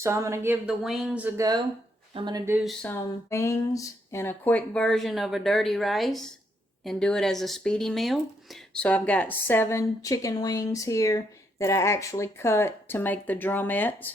So I'm going to give the wings a go. I'm going to do some wings in a quick version of a dirty rice and do it as a speedy meal. So I've got 7 chicken wings here that I actually cut to make the drumettes.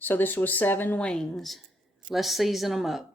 So this was 7 wings. Let's season them up.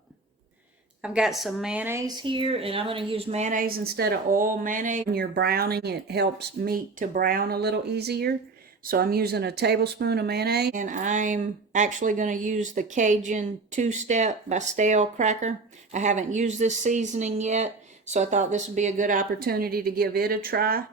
I've got some mayonnaise here, and I'm going to use mayonnaise instead of oil. Mayonnaise, when you're browning, it helps meat to brown a little easier. So I'm using a tablespoon of mayonnaise, and I'm actually going to use the Cajun Two Step by StaleKracker. I haven't used this seasoning yet, so I thought this would be a good opportunity to give it a try.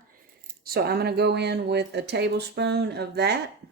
So I'm going to go in with a tablespoon of that.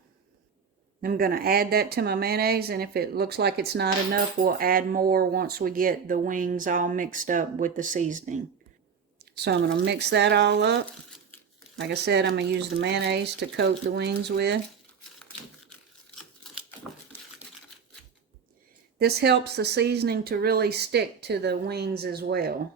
I'm going to add that to my mayonnaise, and if it looks like it's not enough, we'll add more once we get the wings all mixed up with the seasoning. So I'm going to mix that all up. Like I said, I'm going to use the mayonnaise to coat the wings with. This helps the seasoning to really stick to the wings as well.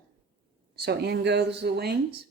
So in goes the wings.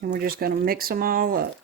And we're just going to mix them all up.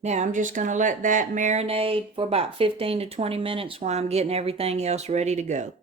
Now I'm just going to let that marinate for about 15 to 20 minutes while I'm getting everything else ready to go.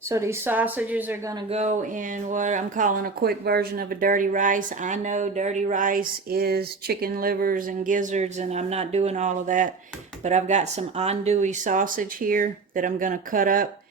So these sausages are going to go in what I'm calling a quick version of a dirty rice. I know dirty rice is chicken livers and gizzards, and I'm not doing all of that. But I've got some andouille sausage here that I'm going to cut up,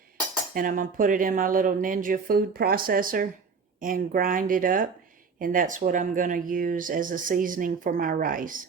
and I'm going to put it in my little Ninja food processor and grind it up. And that's what I'm going to use as a seasoning for my rice.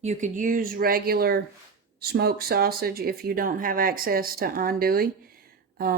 You could use regular smoked sausage if you don't have access to andouille.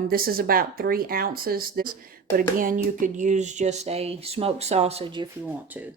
This is about 3 ounces. But again, you could use just a smoked sausage if you want to.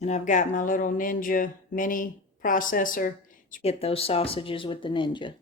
And I've got my little Ninja mini processor to get those sausages with the Ninja.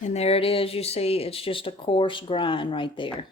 And there it is. You see, it's just a coarse grind right there.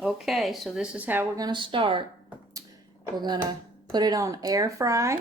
Okay, so this is how we're going to start. We're going to put it on air fry.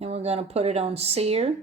And we're going to put it on sear.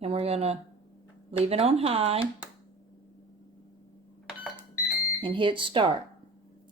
And we're going to leave it on high. And hit start.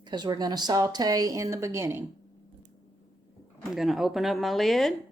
Because we're going to saute in the beginning. I'm going to open up my lid.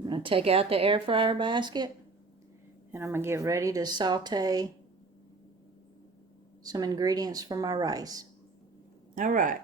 I'm going to take out the air fryer basket. And I'm going to get ready to saute some ingredients for my rice. Alright,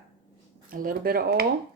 a little bit of oil.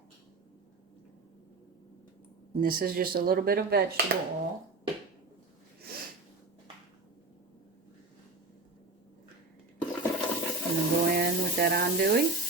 And this is just a little bit of vegetable oil. I'm going to go in with that andouille.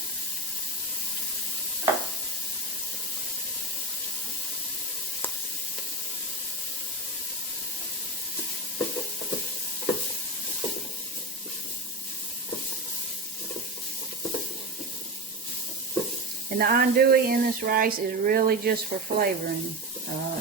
And the andouille in this rice is really just for flavoring.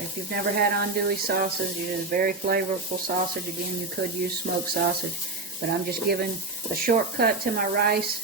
If you've never had andouille sausage, it is very flavorful sausage. Again, you could use smoked sausage, but I'm just giving a shortcut to my rice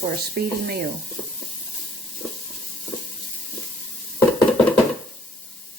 for a speedy meal.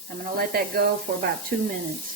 I'm going to let that go for about 2 minutes.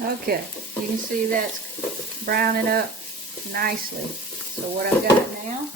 Okay, you can see that's browning up nicely. So what I've got now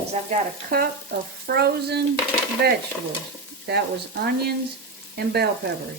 is I've got a cup of frozen vegetables. That was onions and bell peppers.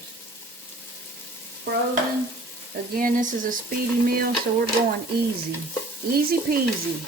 Frozen. Again, this is a speedy meal, so we're going easy. Easy peasy.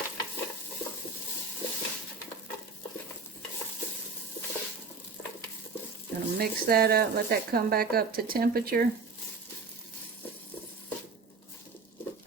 Gonna mix that up, let that come back up to temperature.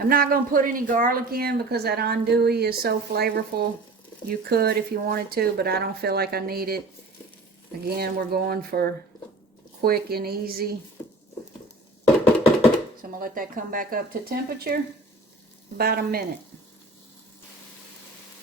I'm not going to put any garlic in because that andouille is so flavorful. You could if you wanted to, but I don't feel like I need it. Again, we're going for quick and easy. So I'm going to let that come back up to temperature. About a minute.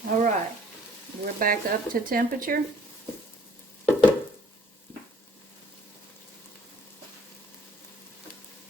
Alright, we're back up to temperature.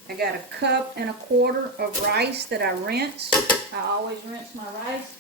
I I got 1.25 cups of rice that I rinse. I always rinse my rice.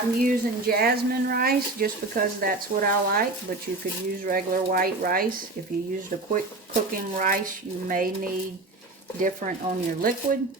I'm using jasmine rice just because that's what I like, but you could use regular white rice. If you used a quick cooking rice, you may need different on your liquid.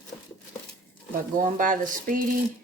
But going by the SPEEDI,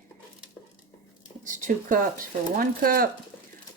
it's 2 cups for 1 cup.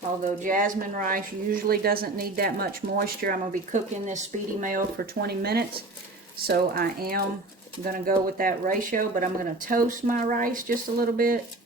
Although jasmine rice usually doesn't need that much moisture. I'm going to be cooking this SPEEDI meal for 20 minutes. So I am going to go with that ratio, but I'm going to toast my rice just a little bit.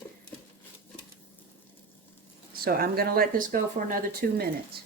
So I'm going to let this go for another 2 minutes.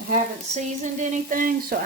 I haven't seasoned anything, so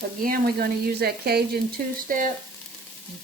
we're going to use that Cajun Two Step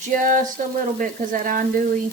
just a little bit because that andouille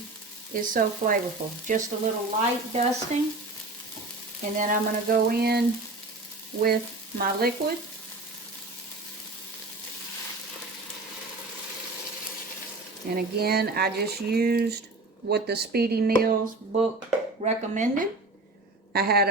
is so flavorful. Just a little light dusting. And then I'm going to go in with my liquid. And again, I just used what the SPEEDI Meals book recommended. I had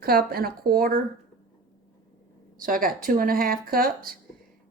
1.25 cups, so I got 2.5 cups,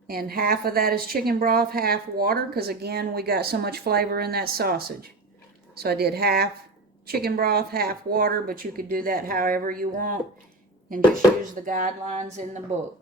and half of that is chicken broth, half water, because again, we got so much flavor in that sausage. So I did half chicken broth, half water, but you could do that however you want, and just use the guidelines in the book.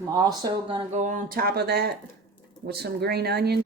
I'm also going to go on top of that with some green onions.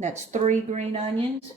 That's 3 green onions.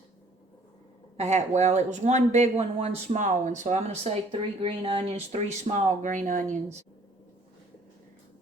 It was 1 big one, 1 small one, so I'm going to say 3 green onions, 3 small green onions.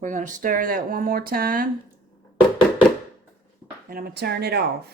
We're going to stir that one more time, and I'm going to turn it off.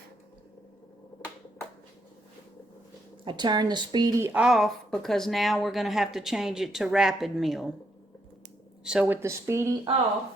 I turned the SPEEDI off because now we're going to have to change it to rapid meal. So with the SPEEDI off,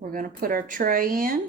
we're going to put our tray in.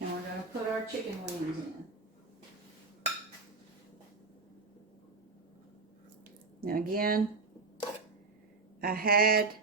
And we're going to put our chicken wings in. Now again, I had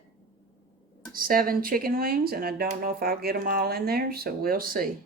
7 chicken wings, and I don't know if I'll get them all in there, so we'll see.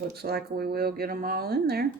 Looks like we will get them all in there.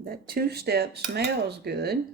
That two-step smells good.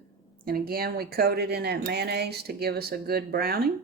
And again, we coated in that mayonnaise to give us a good browning.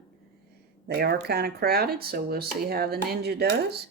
They are kind of crowded, so we'll see how the Ninja does.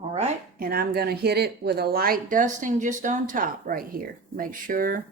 All right, and I'm going to hit it with a light dusting just on top right here. Make sure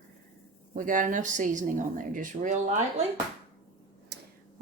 we got enough seasoning on there, just real lightly.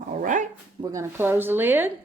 All right, we're going to close the lid.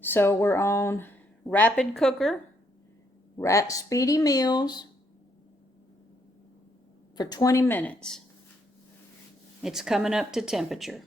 So we're on rapid cooker, SPEEDI Meals for 20 minutes. It's coming up to temperature.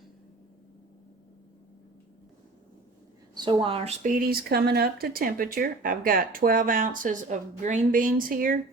So while our SPEEDI's coming up to temperature, I've got 12 ounces of green beans here.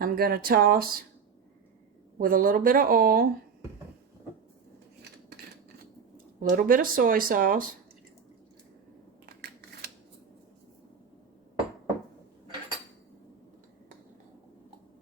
I'm going to toss with a little bit of oil, a little bit of soy sauce,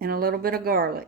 and a little bit of garlic.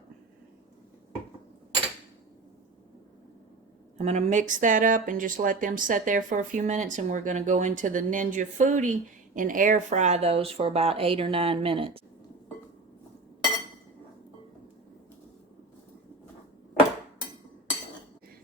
I'm going to mix that up and just let them sit there for a few minutes, and we're going to go into the Ninja Foodi and air fry those for about 8 or 9 minutes.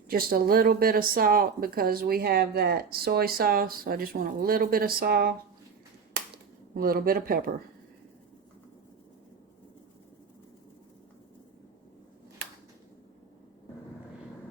Just a little bit of salt because we have that soy sauce, so I just want a little bit of salt, a little bit of pepper.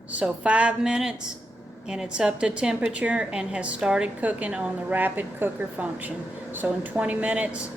So 5 minutes and it's up to temperature and has started cooking on the rapid cooker function. So in 20 minutes,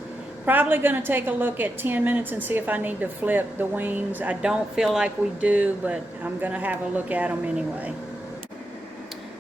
probably going to take a look at 10 minutes and see if I need to flip the wings. I don't feel like we do, but I'm going to have a look at them anyway.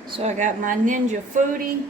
So I got my Ninja Foodi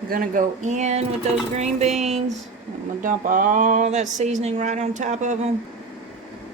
I'm gonna go in with those green beans. I'm gonna dump all that seasoning right on top of them.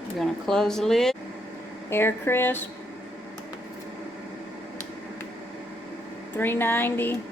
I'm gonna close the lid. Air crisp. 390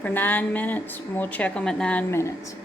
for 9 minutes, and we'll check them at 9 minutes.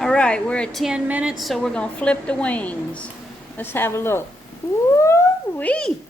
All right, we're at 10 minutes, so we're gonna flip the wings. Let's have a look. Woo-wee!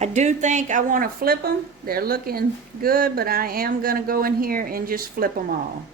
I do think I want to flip them. They're looking good, but I am gonna go in here and just flip them all.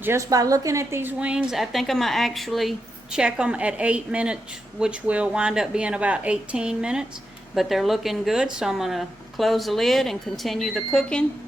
Just by looking at these wings, I think I'm gonna actually check them at 8 minutes, which will wind up being about 18 minutes. But they're looking good, so I'm gonna close the lid and continue the cooking,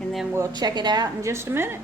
and then we'll check it out in just a minute.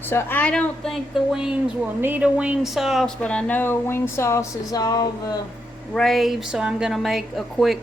So I don't think the wings will need a wing sauce, but I know wing sauce is all the rave, so I'm gonna make a quick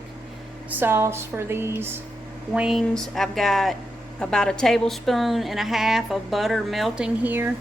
sauce for these wings. I've got about 1.5 tablespoons of butter melting here.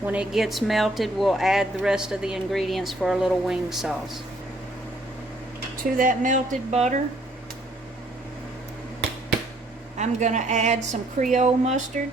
When it gets melted, we'll add the rest of the ingredients for a little wing sauce. To that melted butter, I'm gonna add some Creole mustard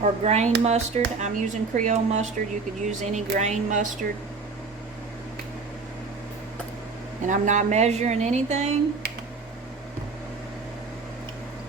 or grain mustard. I'm using Creole mustard. You could use any grain mustard. And I'm not measuring anything.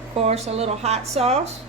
Of course, a little hot sauce.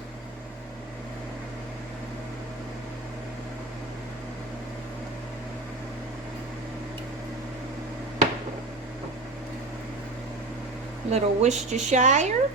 Little Worcestershire.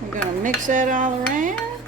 We're going to mix that all around.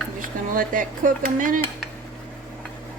I'm just going to let that cook a minute.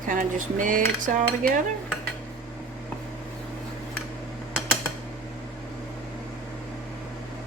Kind of just mix all together.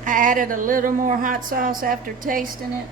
I added a little more hot sauce after tasting it.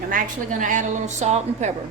I'm actually going to add a little salt and pepper.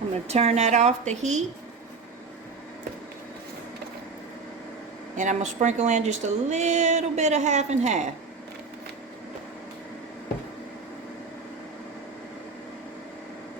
I'm going to turn that off the heat. And I'm going to sprinkle in just a little bit of half and half.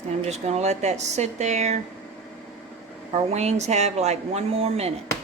And I'm just going to let that sit there. Our wings have like 1 more minute.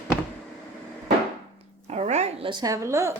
All right, let's have a look.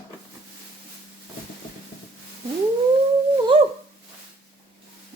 Woo!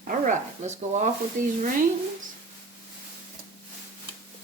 All right, let's go off with these rings.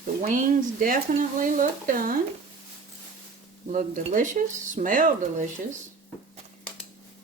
The wings definitely look done. Look delicious, smell delicious.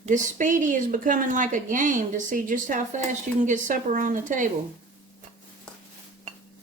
This SPEEDI is becoming like a game to see just how fast you can get supper on the table.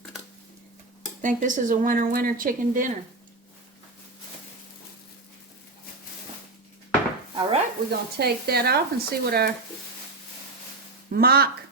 I think this is a winner chicken dinner. All right, we're going to take that off and see what our mock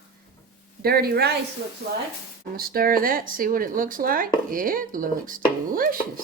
dirty rice looks like. I'm going to stir that, see what it looks like. It looks delicious.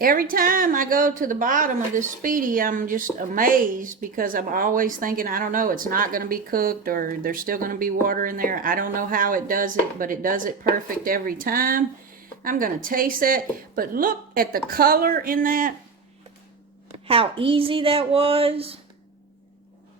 Every time I go to the bottom of this SPEEDI, I'm just amazed because I'm always thinking, I don't know, it's not going to be cooked or there's still going to be water in there. I don't know how it does it, but it does it perfect every time. I'm going to taste it. But look at the color in that. How easy that was.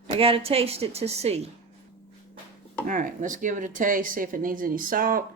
I got to taste it to see. All right, let's give it a taste, see if it needs any salt.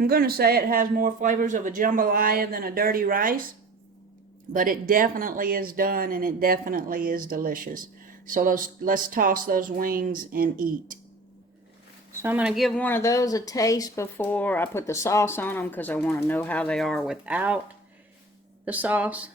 I'm going to say it has more flavors of a jambalaya than a dirty rice, but it definitely is done and it definitely is delicious. So let's toss those wings and eat. So I'm going to give one of those a taste before I put the sauce on them because I want to know how they are without the sauce.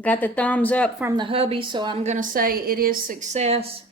Got the thumbs up from the hubby, so I'm going to say it is success.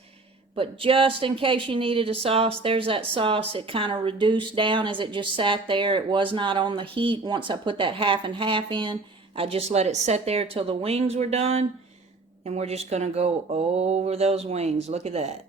But just in case you needed a sauce, there's that sauce. It kind of reduced down as it just sat there. It was not on the heat. Once I put that half and half in, I just let it sit there till the wings were done. And we're just going to go over those wings. Look at that.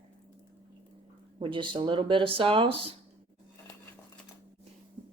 With just a little bit of sauce.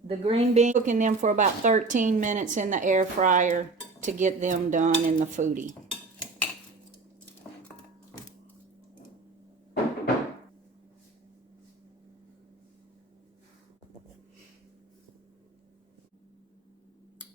The green beans, cooking them for about 13 minutes in the air fryer to get them done in the Foodi.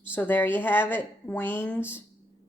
So there you have it, wings,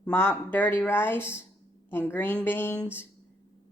mock dirty rice, and green beans,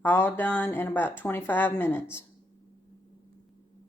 all done in about 25 minutes.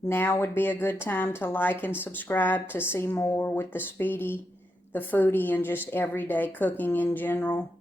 Now would be a good time to like and subscribe to see more with the SPEEDI, the Foodi, and just everyday cooking in general.